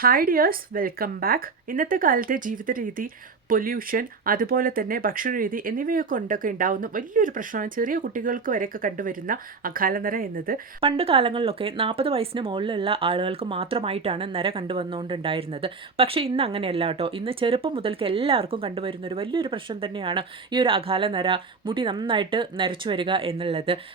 Hi dears, welcome back. ഇന്നത്തെ കാലത്തെ ജീവിത രീതി, പൊല്യൂഷൻ, അതുപോലെ തന്നെ ഭക്ഷണരീതി എന്നിവയൊക്കെ കൊണ്ടൊക്കെ ഉണ്ടാവുന്ന വലിയൊരു പ്രശ്നമാണ് ചെറിയ കുട്ടികൾക്ക് വരെയൊക്കെ കണ്ടുവരുന്ന അകാലനര എന്നത്. പണ്ട് കാലങ്ങളിലൊക്കെ 40 വയസ്സിന് മുകളിലുള്ള ആളുകൾക്ക് മാത്രമായിട്ടാണ് നര കണ്ടുവന്നുകൊണ്ടുണ്ടായിരുന്നത്. പക്ഷേ ഇന്ന് അങ്ങനെയല്ല കേട്ടോ. ഇന്ന് ചെറുപ്പം മുതൽക്ക് എല്ലാവർക്കും കണ്ടുവരുന്ന ഒരു വലിയൊരു പ്രശ്നം തന്നെയാണ് ഈ ഒരു അകാലനര, മുടി നന്നായിട്ട് നരച്ചു വരിക എന്നുള്ളത്.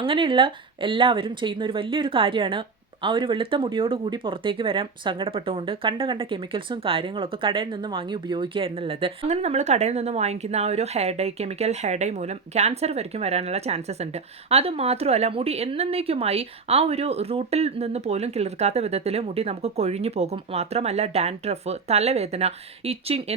അങ്ങനെയുള്ള എല്ലാവരും ചെയ്യുന്ന ഒരു വലിയൊരു കാര്യമാണ് ആ ഒരു വെളുത്ത മുടിയോടുകൂടി പുറത്തേക്ക് വരാൻ സങ്കടപ്പെട്ടുകൊണ്ട് കണ്ട കെമിക്കൽസും കാര്യങ്ങളൊക്കെ കടയിൽ നിന്ന് വാങ്ങി ഉപയോഗിക്കുക എന്നുള്ളത്. അങ്ങനെ നമ്മൾ കടയിൽ നിന്ന് വാങ്ങിക്കുന്ന ആ ഒരു hair dye, chemical hair dye മൂലം ക്യാൻസർ വരയ്ക്കും വരാനുള്ള ചാൻസസ് ഉണ്ട്. അത് മാത്രമല്ല, മുടി എന്നേക്കുമായി ആ ഒരു റൂട്ടിൽ നിന്ന് പോലും കിളിർക്കാത്ത വിധത്തിൽ മുടി നമുക്ക് കൊഴിഞ്ഞു പോകും. മാത്രമല്ല ഡാൻഡ്രഫ്, തലവേദന, ഇച്ചിങ്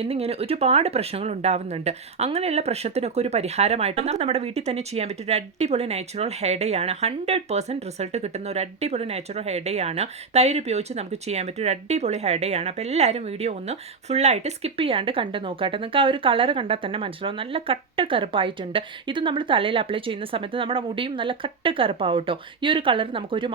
എന്നിങ്ങനെ ഒരുപാട് പ്രശ്നങ്ങൾ ഉണ്ടാവുന്നുണ്ട്. അങ്ങനെയുള്ള പ്രശ്നത്തിനൊക്കെ ഒരു പരിഹാരമായിട്ട് നമുക്ക് നമ്മുടെ വീട്ടിൽ തന്നെ ചെയ്യാൻ പറ്റിയ ഒരു അടിപൊളി നാച്ചുറൽ ഹെയർ ഡൈ ആണ്. 100% റിസൾട്ട് കിട്ടുന്ന ഒരു അടിപൊളി നാച്ചുറൽ ഹെയർ ഡൈ ആണ്. തൈര് ഉപയോഗിച്ച് നമുക്ക് ചെയ്യാൻ പറ്റിയ ഒരു അടിപൊളി ഹെയർ ഡൈ ആണ്. അപ്പോൾ എല്ലാവരും വീഡിയോ ഒന്ന് ഫുള്ളായിട്ട് സ്കിപ്പ് ചെയ്യാണ്ട് കണ്ട് നോക്കാട്ടെ. നിങ്ങൾക്ക് ആ ഒരു കളർ കണ്ടാൽ തന്നെ മനസ്സിലാവും, നല്ല കട്ട കറുപ്പായിട്ടുണ്ട്. ഇത് നമ്മൾ തലയിൽ അപ്ലൈ ചെയ്യുന്ന സമയത്ത് നമ്മുടെ മുടിയും നല്ല കട്ട കറുപ്പാവും കേട്ടോ. ഈ ഒരു കളർ നമുക്ക് ഒരു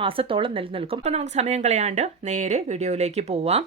മാസത്തോളം നിലനിൽക്കും. അപ്പോൾ നമുക്ക് സമയം കളയാണ്ട് നേരെ വീഡിയോയിലേക്ക് പോവാം.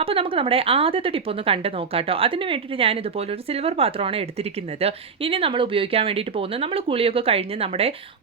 അപ്പോൾ നമുക്ക് നമ്മുടെ ആദ്യത്തെ ടിപ്പ് ഒന്ന് കണ്ട് നോക്കാം കേട്ടോ. അതിന് വേണ്ടിയിട്ട് ഞാൻ ഇതുപോലെ ഒരു സിൽവർ പാത്രമാണ് എടുത്തിരിക്കുന്നത്. ഇനി നമ്മൾ ഉപയോഗിക്കാൻ വേണ്ടിയിട്ട് പോകുന്നത്, നമ്മൾ കുളിയൊക്കെ കഴിഞ്ഞ്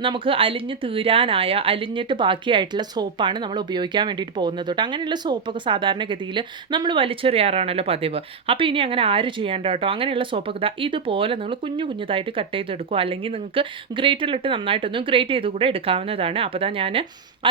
നമുക്ക് അലിഞ്ഞിട്ട് ബാക്കിയായിട്ടുള്ള സോപ്പാണ് നമ്മൾ ഉപയോഗിക്കാൻ വേണ്ടിയിട്ട് പോകുന്നത് കേട്ടോ. അങ്ങനെയുള്ള സോപ്പൊക്കെ സാധാരണഗതിയിൽ നമ്മൾ വലിച്ചെറിയാറാണല്ലോ പതിവ്. അപ്പോൾ ഇനി അങ്ങനെ ആരും ചെയ്യേണ്ട കേട്ടോ. അങ്ങനെയുള്ള സോപ്പൊക്കെ ഇതുപോലെ നിങ്ങൾ കുഞ്ഞുതായിട്ട് കട്ട് ചെയ്തെടുക്കുക, അല്ലെങ്കിൽ നിങ്ങൾക്ക് ഗ്രേറ്ററിലിട്ട് നന്നായിട്ടൊന്ന് ഗ്രേറ്റ് ചെയ്ത് കൂടെ എടുക്കാവുന്നതാണ്. അപ്പോൾ ഞാൻ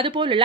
അതുപോലുള്ള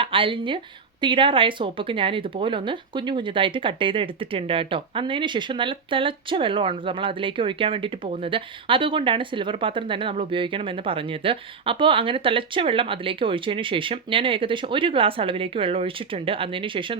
തീരാറായ സോപ്പൊക്കെ ഞാൻ ഇതുപോലെ ഒന്ന് കുഞ്ഞുതായിട്ട് കട്ട് ചെയ്ത് എടുത്തിട്ടുണ്ട് കേട്ടോ. അതിന് ശേഷം നല്ല തിളച്ച വെള്ളമാണ് നമ്മൾ അതിലേക്ക് ഒഴിക്കാൻ വേണ്ടിയിട്ട് പോകുന്നത്. അതുകൊണ്ടാണ് സിൽവർ പാത്രം തന്നെ നമ്മൾ ഉപയോഗിക്കണമെന്ന് പറഞ്ഞത്. അപ്പോൾ അങ്ങനെ തിളച്ച വെള്ളം അതിലേക്ക് ഒഴിച്ചതിന് ശേഷം ഞാൻ ഏകദേശം 1 ഗ്ലാസ് അളവിലേക്ക് വെള്ളം ഒഴിച്ചിട്ടുണ്ട്. അതിന് ശേഷം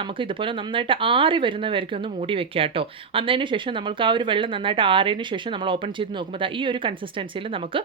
നമുക്ക് ഇതുപോലെ നന്നായിട്ട് ആറി വരുന്നവരേക്കും ഒന്ന് മൂടി വെക്കുക കേട്ടോ. അതിന് ശേഷം നമുക്ക് ആ ഒരു വെള്ളം നന്നായിട്ട് ആറിയതിന് ശേഷം നമ്മൾ ഓപ്പൺ ചെയ്ത് നോക്കുമ്പോൾ ഈ ഒരു കൺസിസ്റ്റൻസിയിൽ നമുക്ക്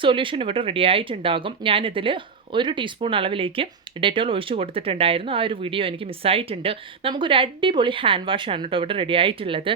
സൊല്യൂഷൻ ഇവിടെ റെഡി ആയിട്ടുണ്ടാകും. ഞാനിതിൽ 1 ടീസ്പൂൺ അളവിലേക്ക് ഡെറ്റോൾ ഒഴിച്ച് കൊടുത്തിട്ടുണ്ടായിരുന്നു. ആ ഒരു വീഡിയോ എനിക്ക് മിസ്സായിട്ടുണ്ട്. നമുക്കൊരു അടിപൊളി ഹാൻഡ് വാഷാണ് കേട്ടോ ഇവിടെ റെഡി ആയിട്ടുള്ളത്.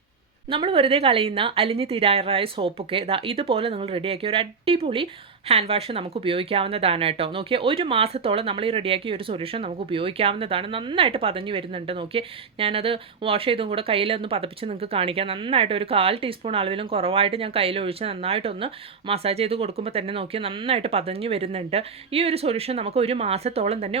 നമ്മൾ വെറുതെ കളയുന്ന അലിഞ്ഞ് തീരാറായ സോപ്പൊക്കെ ഇതുപോലെ നിങ്ങൾ റെഡിയാക്കിയ ഒരു അടിപൊളി ഹാൻഡ് വാഷ് നമുക്ക് ഉപയോഗിക്കാവുന്നതാണ് കേട്ടോ. നോക്കിയാൽ 1 മാസത്തോളം നമ്മൾ ഈ റെഡിയാക്കിയ ഒരു സൊല്യൂഷൻ നമുക്ക് ഉപയോഗിക്കാവുന്നതാണ്. നന്നായിട്ട് പതഞ്ഞ് വരുന്നുണ്ട്. നോക്കി ഞാനത് വാഷ് ചെയ്തും കൂടെ കയ്യിലൊന്ന് പതപ്പിച്ച് നിങ്ങൾക്ക് കാണിക്കാം. നന്നായിട്ട് ഒരു 1/4 ടീസ്പൂൺ അളവിലും കുറവായിട്ട് ഞാൻ കയ്യിലൊഴിച്ച് നന്നായിട്ടൊന്ന് മസാജ് ചെയ്ത് കൊടുക്കുമ്പോൾ തന്നെ നോക്കിയാൽ നന്നായിട്ട് പതഞ്ഞ് വരുന്നുണ്ട്. ഈ ഒരു സൊല്യൂഷൻ നമുക്ക് 1 മാസത്തോളം തന്നെ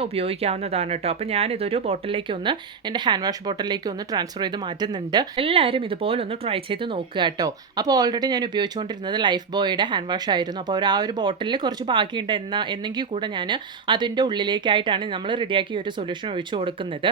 ഉപയോഗിക്കാവുന്നതാണ് കേട്ടോ. അപ്പോൾ ഞാനിതൊരു എൻ്റെ ഹാൻഡ് വാഷ് ബോട്ടിലേക്ക് ഒന്ന് ട്രാൻസ്ഫർ ചെയ്ത് മാറ്റുന്നുണ്ട്. എല്ലാവരും ഇതുപോലെ ഒന്ന് ട്രൈ ചെയ്ത് നോക്കുക കേട്ടോ. അപ്പോൾ ഓൾറെഡി ഞാൻ ഉപയോഗിച്ചുകൊണ്ടിരുന്നത് ലൈഫ് ബോയുടെ ഹാൻഡ് വാഷ് ആയിരുന്നു. അപ്പോൾ ആ ഒരു ബോട്ടിലിൽ കുറച്ച് ബാക്കിയുണ്ട് എന്നെങ്കിൽ കൂടെ ഞാൻ അതിൻ്റെ ഉള്ളിലേക്കായിട്ടാണ് നമ്മൾ റെഡിയാക്കി ഒരു സൊല്യൂഷൻ ഒഴിച്ചു കൊടുക്കുന്നത്.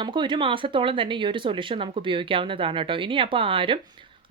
നമുക്ക് 1 മാസത്തോളം തന്നെ ഈ ഒരു സൊല്യൂഷൻ നമുക്ക് ഉപയോഗിക്കാവുന്നതാണ് കേട്ടോ. ഇനി അപ്പോൾ ആരും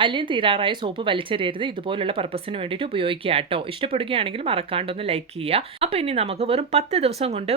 അലിഞ്ഞ് തീരാറായ സോപ്പ് വലിച്ചെറിയരുത്. ഇതുപോലുള്ള പർപ്പസിന് വേണ്ടിയിട്ട് ഉപയോഗിക്കുക കേട്ടോ. ഇഷ്ടപ്പെടുകയാണെങ്കിൽ മറക്കാണ്ടൊന്ന് ലൈക്ക് ചെയ്യുക. അപ്പോൾ ഇനി നമുക്ക് വെറും 10 ദിവസം കൊണ്ട്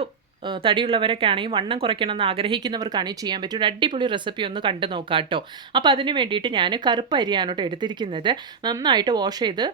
തടിയുള്ളവരൊക്കെ ആണെങ്കിൽ, വണ്ണം കുറയ്ക്കണമെന്ന് ആഗ്രഹിക്കുന്നവർക്കാണെങ്കിൽ ചെയ്യാൻ പറ്റിയ ഒരു അടിപൊളി റെസിപ്പി ഒന്ന് കണ്ടു നോക്കാം കേട്ടോ. അപ്പോൾ അതിന് വേണ്ടിയിട്ട് ഞാൻ കറുപ്പ് അരിയാണ് കേട്ടോ എടുത്തിരിക്കുന്നത്. നന്നായിട്ട് വാഷ് ചെയ്ത്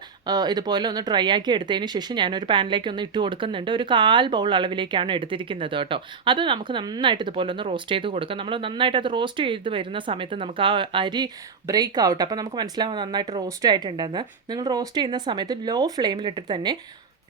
ഇതുപോലെ ഒന്ന് ഡ്രൈ ആക്കി എടുത്തതിന് ശേഷം ഞാനൊരു പാനിലേക്ക് ഒന്ന് ഇട്ട് കൊടുക്കുന്നുണ്ട്. ഒരു 1/4 ബൗൾ അളവിലേക്കാണ് എടുത്തിരിക്കുന്നത് കേട്ടോ. അത് നമുക്ക് നന്നായിട്ട് ഇതുപോലെ ഒന്ന് റോസ്റ്റ് ചെയ്ത് കൊടുക്കാം. നമ്മൾ നന്നായിട്ട് അത് റോസ്റ്റ് ചെയ്ത് വരുന്ന സമയത്ത് നമുക്ക് ആ അരി ബ്രേക്ക് ആവട്ടെ. അപ്പോൾ നമുക്ക് മനസ്സിലാവും നന്നായിട്ട് റോസ്റ്റ് ആയിട്ടുണ്ടെന്ന്. നിങ്ങൾ റോസ്റ്റ് ചെയ്യുന്ന സമയത്ത് ലോ ഫ്ലെയിമിലിട്ട് തന്നെ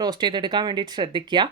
റോസ്റ്റ് ചെയ്തെടുക്കാൻ വേണ്ടിയിട്ട് ശ്രദ്ധിക്കുക.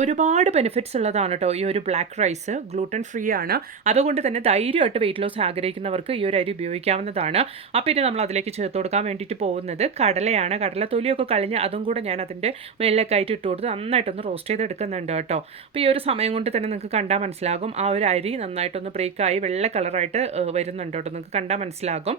ഒരുപാട് ബെനിഫിറ്റ്സ് ഉള്ളതാണ് കേട്ടോ ഈ ഒരു ബ്ലാക്ക് റൈസ്. ഗ്ലൂട്ടൻ ഫ്രീ ആണ്. അതുകൊണ്ട് തന്നെ ധൈര്യമായിട്ട് വെയിറ്റ് ലോസ് ആഗ്രഹിക്കുന്നവർക്ക് ഈ ഒരു അരി ഉപയോഗിക്കാവുന്നതാണ്. അപ്പോൾ ഇനി നമ്മൾ അതിലേക്ക് ചേർത്ത് കൊടുക്കാൻ വേണ്ടിയിട്ട് പോകുന്നത് കടലയാണ്. കടല തൊലിയൊക്കെ കളഞ്ഞ് അതും കൂടെ ഞാൻ അതിൻ്റെ മേളിലേക്കായിട്ട് ഇട്ട് കൊടുത്ത് നന്നായിട്ടൊന്ന് റോസ്റ്റ് ചെയ്തെടുക്കുന്നുണ്ട് കേട്ടോ. അപ്പോൾ ഈ ഒരു സമയം കൊണ്ട് തന്നെ നിങ്ങൾക്ക് കണ്ടാൽ മനസ്സിലാകും ആ ഒരു അരി നന്നായിട്ടൊന്ന് ബ്രേക്കായി വെള്ള കളറായിട്ട് വരുന്നുണ്ട് കേട്ടോ. നിങ്ങൾക്ക് കണ്ടാൽ മനസ്സിലാകും.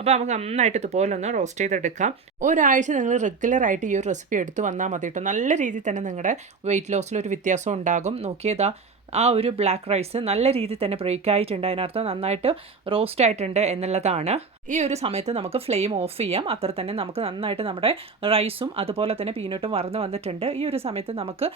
അപ്പോൾ നമുക്ക് നന്നായിട്ട് ഇതുപോലെ ഒന്ന് റോസ്റ്റ് ചെയ്തെടുക്കാം. ഒരാഴ്ച നിങ്ങൾ റെഗുലറായിട്ട് ഈ ഒരു റെസിപ്പി എടുത്ത് വന്നാൽ മതി കേട്ടോ. നല്ല രീതിയിൽ തന്നെ നിങ്ങളുടെ വെയിറ്റ് ലോസിലൊരു വ്യത്യാസം ഉണ്ടാകും. നോക്കിയതാ ആ ഒരു ബ്ലാക്ക് റൈസ് നല്ല രീതിയിൽ തന്നെ ബ്രേക്ക് ആയിട്ടുണ്ട്. അതിനർത്ഥം നന്നായിട്ട് റോസ്റ്റ് ആയിട്ടുണ്ട് എന്നുള്ളതാണ്. ഈ ഒരു സമയത്ത് നമുക്ക് ഫ്ലെയിം ഓഫ് ചെയ്യാം. അത്ര തന്നെ നമുക്ക് നന്നായിട്ട് നമ്മുടെ റൈസും അതുപോലെ തന്നെ പീനട്ടും വറന്ന് വന്നിട്ടുണ്ട്. ഈ ഒരു സമയത്ത് നമുക്ക്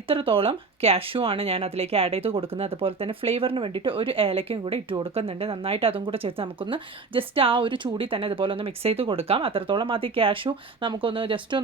ഇത്രത്തോളം കാഷ്യൂ ആണ് ഞാൻ അതിലേക്ക് ആഡ് ചെയ്ത് കൊടുക്കുന്നത്. അതുപോലെ തന്നെ ഫ്ലേവറിന് വേണ്ടിയിട്ട് ഒരു ഏലക്കയും കൂടെ ഇട്ട് കൊടുക്കുന്നുണ്ട്. നന്നായിട്ട് അതും കൂടെ ചേർത്ത് നമുക്കൊന്ന് ജസ്റ്റ് ആ ഒരു ചൂടി തന്നെ ഇതുപോലെ ഒന്ന് മിക്സ് ചെയ്ത് കൊടുക്കാം. അത്രത്തോളം മതി കാഷ്യൂ. നമുക്കൊന്ന് ജസ്റ്റ്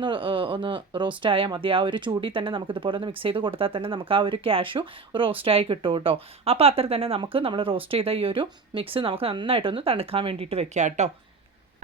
ഒന്ന് റോസ്റ്റ് ആയാൽ മതി. ആ ഒരു ചൂടി തന്നെ നമുക്ക് ഇതുപോലെ ഒന്ന് മിക്സ് ചെയ്ത് കൊടുത്താൽ തന്നെ നമുക്ക് ആ ഒരു കാഷ്യൂ റോസ്റ്റായി കിട്ടും കേട്ടോ. അപ്പോൾ അത്ര തന്നെ നമ്മൾ റോസ്റ്റ് ചെയ്ത ഈ ഒരു മിക്സ് നമുക്ക് നന്നായിട്ടൊന്ന് തണുക്കാൻ വേണ്ടിയിട്ട് വെക്കാം കേട്ടോ.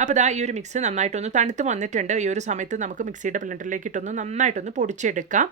അപ്പോൾ ഈ ഒരു മിക്സ് നന്നായിട്ടൊന്ന് തണുത്ത് വന്നിട്ടുണ്ട്. ഈ ഒരു സമയത്ത് നമുക്ക് മിക്സിയുടെ ബ്ലെൻഡറിലേക്ക് ഇട്ടൊന്ന് നന്നായിട്ടൊന്ന് പൊടിച്ചെടുക്കാം.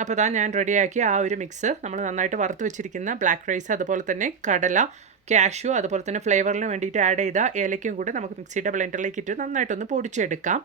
അപ്പോൾ ഇതാ ഞാൻ റെഡിയാക്കി ആ ഒരു മിക്സ് നമ്മൾ നന്നായിട്ട് വറുത്ത് വെച്ചിരിക്കുന്ന ബ്ലാക്ക് റൈസ്, അതുപോലെ തന്നെ കടല, കാഷ്യൂ, അതുപോലെ തന്നെ ഫ്ലേവറിന് വേണ്ടിയിട്ട് ആഡ് ചെയ്ത ഏലയ്ക്കും കൂടെ നമുക്ക് മിക്സിയുടെ ബ്ലെൻഡറിലേക്ക് ഇട്ട് നന്നായിട്ടൊന്ന് പൊടിച്ചെടുക്കാം.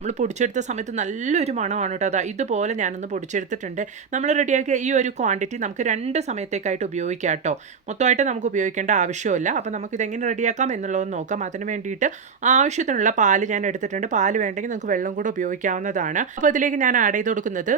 നമ്മൾ പൊടിച്ചെടുത്ത സമയത്ത് നല്ലൊരു മണമാണ് കേട്ടോ. അതാ ഇതുപോലെ ഞാനൊന്ന് പൊടിച്ചെടുത്തിട്ടുണ്ട്. നമ്മൾ റെഡിയാക്കിയ ഈ ഒരു ക്വാണ്ടിറ്റി നമുക്ക് 2 സമയത്തേക്കായിട്ട് ഉപയോഗിക്കാം കേട്ടോ. മൊത്തമായിട്ട് നമുക്ക് ഉപയോഗിക്കേണ്ട ആവശ്യമില്ല. അപ്പോൾ നമുക്കിതെങ്ങനെ റെഡിയാക്കാം എന്നുള്ളതൊന്ന് നോക്കാം. അതിന് വേണ്ടിയിട്ട് ആവശ്യത്തിനുള്ള പാല് ഞാൻ എടുത്തിട്ടുണ്ട്. പാല് വേണ്ടെങ്കിൽ നമുക്ക് വെള്ളം കൂടെ ഉപയോഗിക്കാവുന്നതാണ്. അപ്പോൾ ഇതിലേക്ക് ഞാൻ ആഡ് ചെയ്ത് കൊടുക്കുന്നത്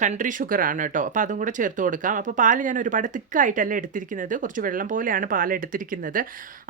കൺട്രി ഷുഗറാണ് കേട്ടോ. അപ്പോൾ അതും കൂടെ ചേർത്ത് കൊടുക്കാം. അപ്പോൾ പാല് ഞാൻ ഒരുപാട് തിക്കായിട്ടല്ല എടുത്തിരിക്കുന്നത്, കുറച്ച് വെള്ളം പോലെയാണ് പാൽ എടുത്തിരിക്കുന്നത്.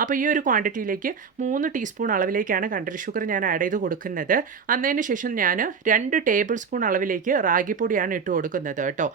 അപ്പോൾ ഈ ഒരു ക്വാണ്ടിറ്റിയിലേക്ക് 3 ടീസ്പൂൺ അളവിലേക്കാണ് കൺട്രി ഷുഗർ ഞാൻ ആഡ് ചെയ്ത് കൊടുക്കുന്നത്. അതിന് ശേഷം ഞാൻ 2 ടേബിൾ സ്പൂൺ അളവിലേക്ക് റാഗിപ്പൊടിയാണ് ഇട്ട് കൊടുക്കുന്നത് കേട്ടോ.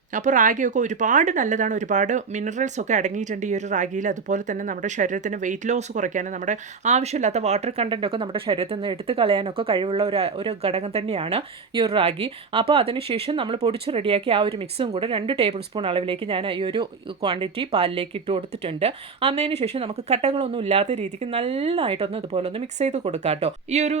അപ്പോൾ റാഗിയൊക്കെ ഒരുപാട് നല്ലതാണ്, ഒരുപാട് മിനറൽസൊക്കെ അടങ്ങിയിട്ടുണ്ട് ഈ ഒരു റാഗിയിൽ. അതുപോലെ തന്നെ നമ്മുടെ ശരീരത്തിന് വെയിറ്റ് ലോസ് കുറയ്ക്കാനും നമ്മുടെ ആവശ്യമില്ലാത്ത വാട്ടർ കണ്ടൻറ്റൊക്കെ നമ്മുടെ ശരീരത്തിൽ നിന്ന് എടുത്ത് കളയാനൊക്കെ കഴിവുള്ള ഒരു ഘടകം തന്നെയാണ് ഈ ഒരു റാഗി. അപ്പോൾ അതിനുശേഷം നമ്മൾ പൊടിച്ച് റെഡിയാക്കി ആ ഒരു മിക്സും കൂടെ 2 ടേബിൾ സ്പൂൺ അളവിലേക്ക് ഞാൻ ഈ ഒരു ക്വാണ്ടിറ്റി പാലിലേക്ക് ഇട്ട് കൊടുത്തിട്ടുണ്ട്. അതിന് ശേഷം നമുക്ക് കട്ടകളൊന്നും ഇല്ലാത്ത രീതിക്ക് നല്ലതായിട്ടൊന്ന് ഇതുപോലെ ഒന്ന് മിക്സ് ചെയ്ത് കൊടുക്കാം കേട്ടോ. ഈ ഒരു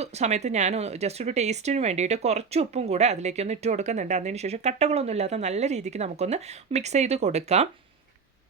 സമയത്ത് ഞാൻ ജസ്റ്റ് ഒരു ടേസ്റ്റിന് വേണ്ടിയിട്ട് കുറച്ച് ഉപ്പും കൂടെ അതിലേക്കൊന്ന് ഇട്ട് കൊടുക്കുന്നുണ്ട്. അതിന് ശേഷം കട്ടകളൊന്നും ഇല്ലാത്ത നല്ല രീതിക്ക് നമുക്കൊന്ന് മിക്സ് ചെയ്ത് കൊടുക്കാം.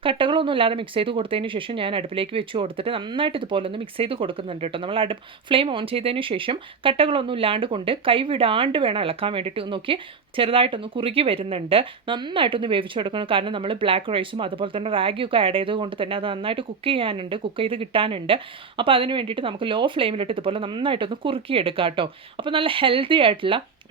കട്ടകളൊന്നും ഇല്ലാതെ മിക്സ് ചെയ്ത് കൊടുത്തതിന് ശേഷം ഞാൻ അടുപ്പിലേക്ക് വെച്ച് കൊടുത്തിട്ട് നന്നായിട്ട് ഇതുപോലെ ഒന്ന് മിക്സ് ചെയ്ത് കൊടുക്കുന്നുണ്ട് കേട്ടോ. നമ്മൾ ഫ്ലെയിം ഓൺ ചെയ്തതിന് ശേഷം കട്ടകളൊന്നും ഇല്ലാണ്ട് കൊണ്ട് കൈ വിടാണ്ട് വേണം ഇളക്കാൻ വേണ്ടിയിട്ട്. നോക്കി ചെറുതായിട്ടൊന്ന് കുറുകി വരുന്നുണ്ട്. നന്നായിട്ടൊന്ന് വേവിച്ചെടുക്കണം. കാരണം നമ്മൾ ബ്ലാക്ക് റൈസും അതുപോലെ തന്നെ റാഗിയൊക്കെ ആഡ് ചെയ്തുകൊണ്ട് തന്നെ അത് നന്നായിട്ട് കുക്ക് ചെയ്ത് കിട്ടാനുണ്ട്. അപ്പോൾ അതിന് വേണ്ടിയിട്ട് നമുക്ക് ലോ ഫ്ലെയിമിലിട്ട് ഇതുപോലെ നന്നായിട്ടൊന്ന് കുറുക്കിയെടുക്കാം കേട്ടോ. അപ്പോൾ നല്ല ഹെൽത്തി ആയിട്ടുള്ള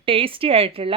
ടേസ്റ്റി ആയിട്ടുള്ള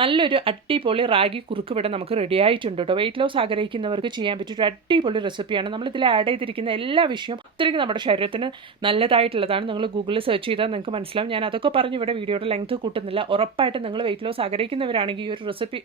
നല്ലൊരു അടിപൊളി റാഗി കുറുക്ക് ഇവിടെ നമുക്ക് റെഡി ആയിട്ടുണ്ട് കേട്ടോ. വെയിറ്റ് ലോസ് ആഗ്രഹിക്കുന്നവർക്ക് ചെയ്യാൻ പറ്റിയൊരു അടിപൊളി റെസിപ്പിയാണ്. നമ്മളിതിൽ ആഡ് ചെയ്തിരിക്കുന്ന എല്ലാ വിഷയവും അത്രയ്ക്ക് നമ്മുടെ ശരീരത്തിന് നല്ലതായിട്ടുള്ളതാണ്. നിങ്ങൾ ഗൂഗിളിൽ സെർച്ച് ചെയ്താൽ നിങ്ങൾക്ക് മനസ്സിലാവും. ഞാൻ അതൊക്കെ പറഞ്ഞ് ഇവിടെ വീഡിയോയുടെ ലെങ്ത് കൂട്ടുന്നില്ല. ഉറപ്പായിട്ടും നിങ്ങൾ വെയിറ്റ് ലോസ് ആഗ്രഹിക്കുന്നവരാണെങ്കിൽ ഈ ഒരു റെസിപ്പി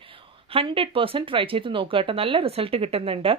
100% ട്രൈ ചെയ്ത് നോക്കുക കേട്ടോ. നല്ല റിസൾട്ട് കിട്ടുന്നുണ്ട്.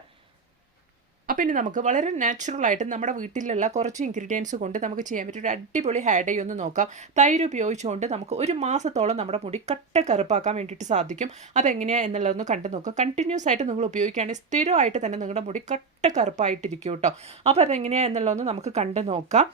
അപ്പോൾ ഇനി നമുക്ക് വളരെ നാച്ചുറലായിട്ട് നമ്മുടെ വീട്ടിലുള്ള കുറച്ച് ഇൻഗ്രീഡിയൻസ് കൊണ്ട് നമുക്ക് ചെയ്യാൻ പറ്റിയൊരു അടിപൊളി ഹെയർ ഡൈ ഒന്ന് നോക്കാം. തൈര് ഉപയോഗിച്ചുകൊണ്ട് നമുക്ക് 1 മാസത്തോളം നമ്മുടെ മുടി കട്ട കറുപ്പാക്കാൻ വേണ്ടിയിട്ട് സാധിക്കും. അതെങ്ങനെയാണ് എന്നുള്ളതൊന്ന് കണ്ടു നോക്കുക. കണ്ടിന്യൂസ് ആയിട്ട് നിങ്ങൾ ഉപയോഗിക്കുകയാണെങ്കിൽ സ്ഥിരമായിട്ട് തന്നെ നിങ്ങളുടെ മുടി കട്ട കറുപ്പായിട്ടിരിക്കും കേട്ടോ. അപ്പോൾ അതെങ്ങനെയാണ് എന്നുള്ളതൊന്ന് നമുക്ക് കണ്ടു നോക്കാം.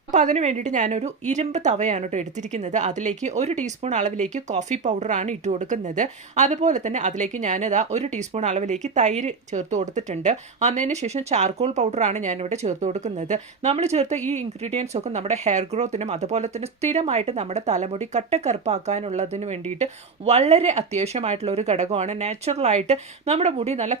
അപ്പോൾ അതിന് വേണ്ടിയിട്ട് ഞാനൊരു ഇരുമ്പ് തവയാണ് കേട്ടോ എടുത്തിരിക്കുന്നത്. അതിലേക്ക് 1 ടീസ്പൂൺ അളവിലേക്ക് കോഫി പൗഡറാണ് ഇട്ട് കൊടുക്കുന്നത്. അതുപോലെ തന്നെ അതിലേക്ക് ഞാനിതാ 1 ടീസ്പൂൺ അളവിലേക്ക് തൈര് ചേർത്ത് കൊടുത്തിട്ടുണ്ട്. അതിന് ശേഷം ചാർക്കോൾ പൗഡറാണ് ഞാനിവിടെ ചേർത്ത് കൊടുക്കുന്നത്. നമ്മൾ ചേർത്ത ഈ ഇൻഗ്രീഡിയൻസ് ഒക്കെ നമ്മുടെ ഹെയർ ഗ്രോത്തിനും അതുപോലെ തന്നെ സ്ഥിരമായിട്ട് നമ്മുടെ തലമുടി കട്ടക്കറുപ്പാക്കാനുള്ളതിന് വേണ്ടിയിട്ട് വളരെ അത്യാവശ്യമായിട്ടുള്ള ഒരു ഘടകമാണ്. നാച്ചുറലായിട്ട് നമ്മുടെ മുടി നല്ല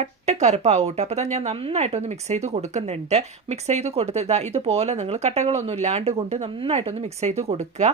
കട്ടക്കറുപ്പാവും കേട്ടോ. അപ്പോൾ ഞാൻ നന്നായിട്ടൊന്ന് മിക്സ് ചെയ്ത് കൊടുക്കുന്നുണ്ട്. മിക്സ് ചെയ്ത് കൊടുത്ത് ഇതുപോലെ നിങ്ങൾ കട്ടകളൊന്നുമില്ല കൊണ്ട് നന്നായിട്ടൊന്ന് മിക്സ് ചെയ്ത് കൊടുക്കുക.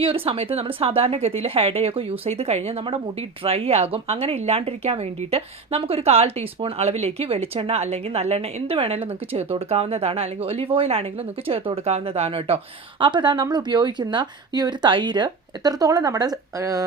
ഈ ഒരു സമയത്ത് നമ്മൾ സാധാരണഗതിയിൽ ഹെയർ ഡൈ ഒക്കെ യൂസ് ചെയ്ത് കഴിഞ്ഞാൽ നമ്മുടെ മുടി ഡ്രൈ ആകും. അങ്ങനെ ഇല്ലാണ്ടിരിക്കാൻ വേണ്ടിയിട്ട് നമുക്കൊരു 1/4 ടീസ്പൂൺ അളവിലേക്ക് വെളിച്ചെണ്ണ അല്ലെങ്കിൽ നല്ലെണ്ണ എന്ത് വേണമെങ്കിലും നിങ്ങൾക്ക് ചേർത്ത് കൊടുക്കാവുന്നതാണ്. അല്ലെങ്കിൽ ഒലിവ് ഓയിൽ ആണെങ്കിലും നിങ്ങൾക്ക് ചേർത്ത് കൊടുക്കാവുന്നതാണ് കേട്ടോ. അപ്പോൾ നമ്മൾ ഉപയോഗിക്കുന്ന ഈ ഒരു തൈര് എത്രത്തോളം നമ്മുടെ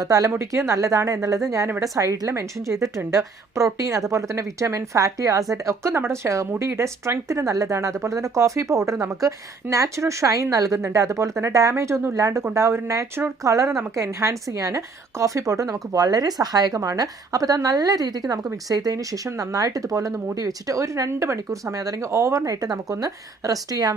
തലമുടിക്ക് നല്ലതാണ് എന്നുള്ളത് ഞാനിവിടെ സൈഡിൽ മെൻഷൻ ചെയ്തിട്ടുണ്ട്. പ്രോട്ടീൻ, അതുപോലെ തന്നെ വിറ്റമിൻ, ഫാറ്റി ആസിഡ് ഒക്കെ നമ്മുടെ മുടിയുടെ സ്ട്രെങ്ത്തിന് നല്ലതാണ്. അതുപോലെ തന്നെ കോഫി പൗഡർ നമുക്ക് നാച്ചുറൽ ഷൈൻ നൽകുന്നുണ്ട്. അതുപോലെ തന്നെ ഡാമേജ് ഒന്നും ഇല്ലാണ്ട് കൊണ്ട് ആ ഒരു നാച്ചുറൽ കളർ നമുക്ക് എൻഹാൻസ് ചെയ്യാൻ കോഫി പൗഡർ നമുക്ക് വളരെ സഹായകമാണ്. അപ്പോൾ നല്ല രീതിക്ക് നമുക്ക് മിക്സ് ചെയ്തതിന് ശേഷം നന്നായിട്ട് ഇതുപോലെ ഒന്ന് മൂടി വെച്ചിട്ട് ഒരു 2 മണിക്കൂർ സമയം അല്ലെങ്കിൽ ഓവർനൈറ്റ് നമുക്കൊന്ന് റെസ്റ്റ് ചെയ്യാൻ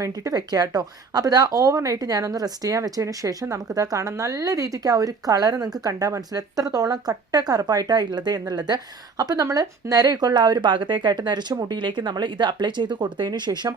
വേണ്ടിയിട്ട് വെക്കുക കേട്ടോ. അപ്പോൾ ഓവർനൈറ്റ് ഞാനൊന്ന് റെസ്റ്റ് ചെയ്യാൻ വെച്ചതിന് ശേഷം നമുക്കിതാ കാണാം നല്ല രീതിക്ക് ആ ഒരു കളർ നിങ്ങൾക്ക് കണ്ടാൽ മനസ്സിലാവും എത്രത്തോളം കട്ട കറുപ്പായിട്ടാണ് ഉള്ളത് എന്നുള്ളത്. അപ്പോൾ നമ്മൾ നരയൊക്കെ ഉള്ള ആ ഒരു ഭാഗത്തേക്കായിട്ട് നരച്ച മുടിയിലേക്ക് നമ്മൾ ഇത് അപ്ലൈ ചെയ്ത് കൊടുത്തതിന് ശേഷം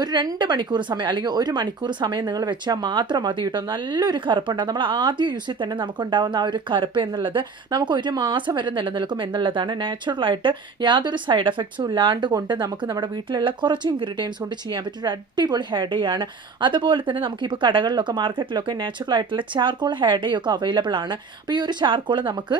ഒരു 2 മണിക്കൂർ സമയം അല്ലെങ്കിൽ 1 മണിക്കൂർ സമയം നിങ്ങൾ വെച്ചാൽ മാത്രം മതി കേട്ടോ. നല്ലൊരു കറുപ്പുണ്ടാകും. നമ്മൾ ആദ്യ യൂസിൽ തന്നെ നമുക്കുണ്ടാകുന്ന ആ ഒരു കറുപ്പ് എന്നുള്ളത് നമുക്ക് 1 മാസം വരെ നിലനിൽക്കും എന്നുള്ളതാണ്. നാച്ചുറലായിട്ട് യാതൊരു സൈഡ് എഫക്ട്സും ഇല്ലാണ്ട് കൊണ്ട് നമുക്ക് നമ്മുടെ വീട്ടിലുള്ള കുറച്ച് ഇൻഗ്രീഡിയൻസ് കൊണ്ട് ചെയ്യാൻ പറ്റിയ ഒരു അടിപൊളി ഹെയർ ഡൈ ആണ്. അതുപോലെ തന്നെ നമുക്കിപ്പോൾ കടകളിലൊക്കെ മാർക്കറ്റിലൊക്കെ നാച്ചുറൽ ആയിട്ടുള്ള ചാർക്കോൾ ഹെയർ ഡൈ ഒക്കെ അവൈലബിൾ ആണ്. അപ്പോൾ ഈ ഒരു ചാർക്കോൾ നമുക്ക്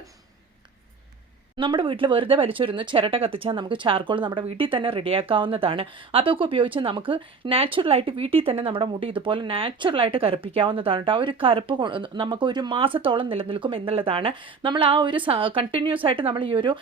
നമ്മുടെ വീട്ടിൽ വെറുതെ വലിച്ചൊരുന്ന് ചിരട്ട കത്തിച്ചാൽ നമുക്ക് ചാർക്കോൾ നമ്മുടെ വീട്ടിൽ തന്നെ റെഡിയാക്കാവുന്നതാണ്. അതൊക്കെ ഉപയോഗിച്ച് നമുക്ക് നാച്ചുറലായിട്ട് വീട്ടിൽ തന്നെ നമ്മുടെ മുടി ഇതുപോലെ നാച്ചുറലായിട്ട് കറുപ്പിക്കാവുന്നതാണ് കേട്ടോ. ആ ഒരു കറുപ്പ് നമുക്ക് 1 മാസത്തോളം നിലനിൽക്കും എന്നുള്ളതാണ്. നമ്മൾ ആ ഒരു കണ്ടിന്യൂസ് ആയിട്ട് നമ്മൾ ഈ ഒരു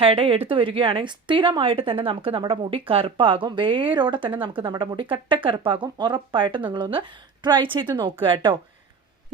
ഹെയർ ഡൈ എടുത്ത് വരികയാണെങ്കിൽ സ്ഥിരമായിട്ട് തന്നെ നമുക്ക് നമ്മുടെ മുടി കറുപ്പാകും. വേരോടെ തന്നെ നമുക്ക് നമ്മുടെ മുടി കട്ടക്കറുപ്പാകും. ഉറപ്പായിട്ട് നിങ്ങളൊന്ന് ട്രൈ ചെയ്ത് നോക്കുക കേട്ടോ.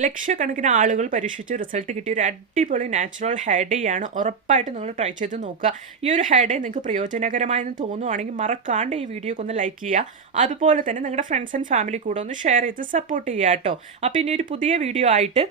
ലക്ഷക്കണക്കിന് ആളുകൾ പരീക്ഷിച്ച് റിസൾട്ട് കിട്ടിയ ഒരു അടിപൊളി നാച്ചുറൽ ഹെയർ ഡൈ ആണ്. ഉറപ്പായിട്ട് നിങ്ങൾ ട്രൈ ചെയ്ത് നോക്കുക. ഈ ഒരു ഹെയർ ഡൈ നിങ്ങൾക്ക് പ്രയോജനകരമായെന്ന് തോന്നുവാണെങ്കിൽ മറക്കാണ്ട് ഈ വീഡിയോക്ക് ഒന്ന് ലൈക്ക് ചെയ്യുക. അതുപോലെ തന്നെ നിങ്ങളുടെ ഫ്രണ്ട്സ് ആൻഡ് ഫാമിലി കൂടെ ഒന്ന് ഷെയർ ചെയ്ത് സപ്പോർട്ട് ചെയ്യുക കേട്ടോ. അപ്പോൾ ഇനി ഒരു പുതിയ വീഡിയോ ആയിട്ട്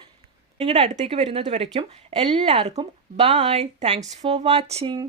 നിങ്ങളുടെ അടുത്തേക്ക് വരുന്നത് വരയ്ക്കും എല്ലാവർക്കും ബൈ. Thanks for watching.